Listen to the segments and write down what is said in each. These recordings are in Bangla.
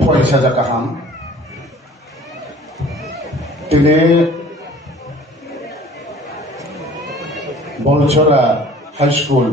फरायसा गाहाम दिनै बलछरा हाई स्कुल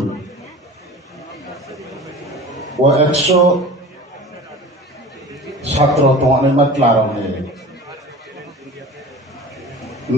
वो 100 छात्र दंगानै मातलारावने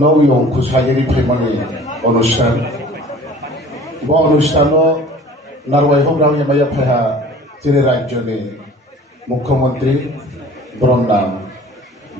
नौयं खुसायरि फैमानि अनुष्ठान वो अनुष्ठानो नारवाई होग्राव यमाया फैहा जेरै राज्यनि मुख्यमंत्री ब्रह्मनाम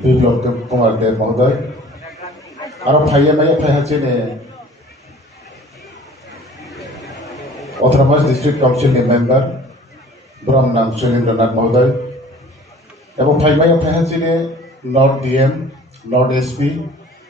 बिप्लब कुमार देव महोदय और फाइयमाया फैहा जेने अथरामास डिस्ट्रिक्ट काउंसिल नि मेंबर ब्रह्मनाम सुरेंद्रनाथ महोदय एवं फाइमाया फैहा जेने नॉर्थ डीएम नॉर्थ एसपी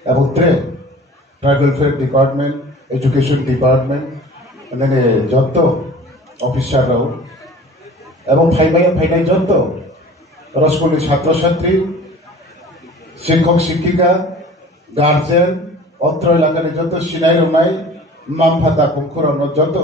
एवं tribal welfare department education department ने जत ऑफिसर एवं फाइमाया फैनाय जत रसगुल्ली छात्र छात्री शिक्षक शिक्षिका गार्जेन अत्र एलाकानि जत सिनाय रनाय मामफाता कुमखुरानो जत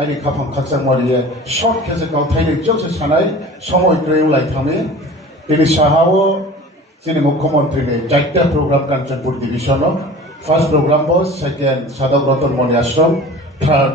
आइनि खाफां खाकसां मारिये सब खेसे गावथायनि जोंसे सानाय समय ग्रेव लाइथामे दिनै साहाव जोंनि मुख्यमंत्री चारटा programme Kanchanpur division first programme बस second Sadhak Ratan Mani Ashram third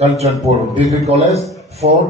Kanchanpur degree college fourth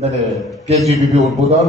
मैंने केजीबीबी उद्बोधन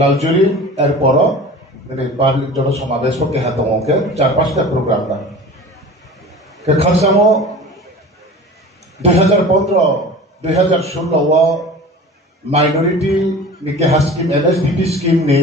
लालजुरी एरपर मैंने पाब्लिक जन समावेश को देहा दङ के 4-5टा प्रोग्राम ना के खासामो 2015-2016 माइनॉरिटी निके स्कीम एनएसडीपी स्कीम ने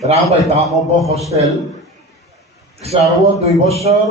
रामबाई तामब हस्टेल सारव 2 বছর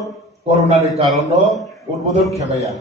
করোনাनि कारण उद्बोधन खेमाया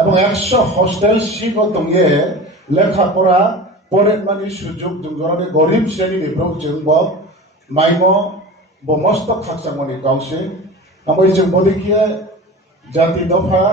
এবং 100 हस्टेल सिगो दंगे लेखापड़ा फरायनायनि सुजुग जोंजरानि गरिब श्रेणीनि ब्रौजोंबो माइमो बमस्त खाकसांमनि गावसे ओमफ्राय जों बदिखे जाति दफा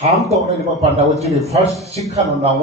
हाम दंनायनि पान्डाव जिनि फार्स्ट शिक्षा नाव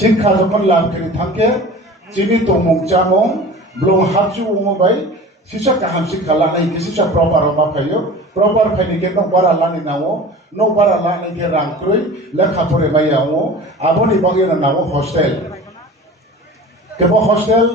शिक्षा जखन लाभ करि थांके जिनि तमुं जामुं ब्लं हाबजु उमबाय सिसा गाहाम शिक्षा लानाय के सिसा प्रपार मा फायो प्रपार फायनि के न बारा लानि नाव न बारा लानाय के रांख्रुय लेखा फरायमायाव आबनि बागेना नाव हस्टेल केबो हस्टेल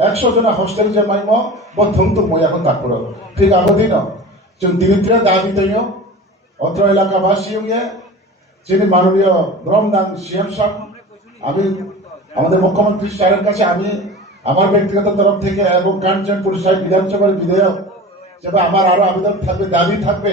100 जना हस्टेल जे माइमो बथुम तो मयाखौ ताकपुर ठीक आबदिन जों दिनित्रा दाबि दयो अत्र एलाकाबासियोंगे যিনি माननीय ब्रह्मनाम सीएम साहब আমি আমাদের মুখ্যমন্ত্রী স্যারের কাছে আমি আমার ব্যক্তিগত তরফ থেকে এবং কাঞ্চনপুর সাহেব বিধানসভার বিধায়ক যেটা আমার আরো আবেদন থাকবে দাবি থাকবে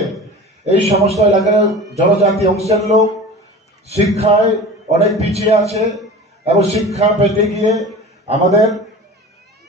এই সমস্ত এলাকার জনজাতি অংশের লোক শিক্ষায় অনেক পিছিয়ে আছে এবং শিক্ষা পেতে গিয়ে আমাদের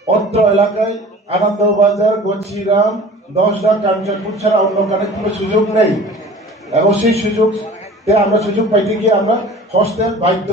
অত্র এলাকায় আনন্দবাজার গঞ্চিরাম 10টা কাঞ্চনপুর ছাড়া অন্য কোনো সুযোগ নেই এবং সেই সুযোগ আমরা সুযোগ পাইতে গিয়ে আমরা হস্টেল বাধ্য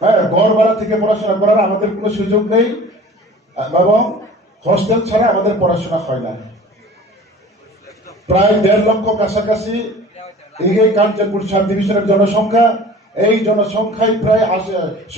হ্যাঁ ঘর ভাড়া থেকে পড়াশোনা করার আমাদের কোনো সুযোগ নেই এবং হস্টেল ছাড়া আমাদের পড়াশোনা হয় না প্রায় 1.5 লক্ষ কাছাকাছি এই কাঞ্চনপুর সাব ডিভিশনের জনসংখ্যা এই জনসংখ্যায় প্রায়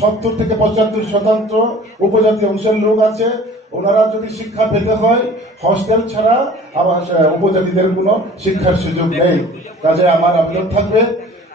70 থেকে 75% উপজাতি অংশের লোক আছে ওনারা যদি শিক্ষা পেতে হয় হস্টেল ছাড়া আবার উপজাতিদের কোনো শিক্ষার সুযোগ নেই কাজে আমার আবেদন থাকবে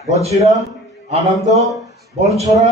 গঞ্চিরাম আনন্দ বলছড়া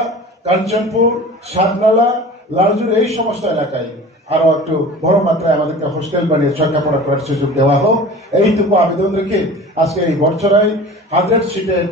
কাঞ্চনপুর সাতনালা লালজুর এই সমস্ত এলাকায় আরো একটু বড় মাত্রায় আমাদেরকে হোস্টেল বানিয়ে লেখাপড়া করার সুযোগ দেওয়া হোক এইটুকু আবেদন রেখে আজকে এই বলছড়ায় 100 সিটের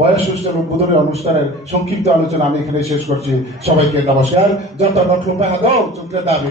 বয়স হোস্টেল উদ্বোধনী অনুষ্ঠানের সংক্ষিপ্ত আলোচনা আমি এখানে শেষ করছি সবাইকে নমস্কার যত নকলুপে হাদাও চুক্রে দাবি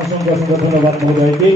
অসংখ্য ধন্যবাদ মহোদয়কে